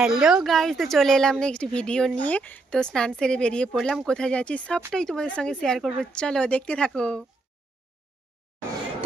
Hello guys, তো চলে এলাম নেক্সট ভিডিও নিয়ে। তো স্নান সেরে বেরিয়ে পড়লাম, কোথায় যাচ্ছি সবটাই তোমাদের সঙ্গে শেয়ার করবো, চলো দেখতে থাকো।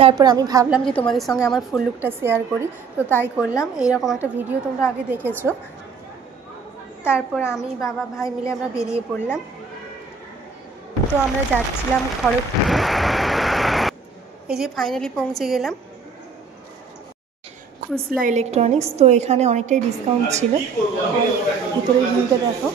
তারপর আমি ভাবলাম যে তোমাদের সঙ্গে আমার ফুল লুকটা শেয়ার করি, তো তাই করলাম। এইরকম একটা ভিডিও তোমরা আগে দেখেছো। তারপর আমি বাবা ভাই মিলে আমরা বেরিয়ে পড়লাম। তো আমরা যাচ্ছিলাম খড়গপুর। এই যে ফাইনালি পৌঁছে গেলাম খুসলা ইলেকট্রনিক্স। তো এখানে অনেকটাই ডিসকাউন্ট ছিল, আর ভিতরের ভিউটা দেখো।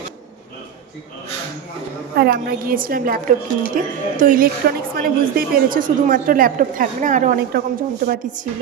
আর আমরা গিয়েছিলাম ল্যাপটপ কিনতে। তো ইলেকট্রনিক্স মানে বুঝতেই পেরেছো, শুধুমাত্র ল্যাপটপ থাকবে না, আরও অনেক রকম যন্ত্রপাতি ছিল।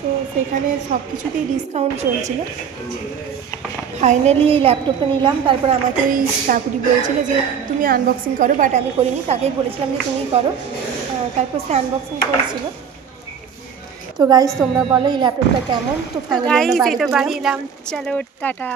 তো সেখানে সব কিছুতেই ডিসকাউন্ট চলছিল। ফাইনালি এই ল্যাপটপটা নিলাম। তারপর আমাকে এই কাকুটি বলেছিল যে তুমি আনবক্সিং করো, বাট আমি করিনি, তাকেই বলেছিলাম যে তুমিই করো। তারপর সে আনবক্সিং করেছিল। তো গাইস তোমরা বলো এই ল্যাপটপটা কেমন। তো ফাইনালি আমরা বাড়ি এলাম, চলো টাটা।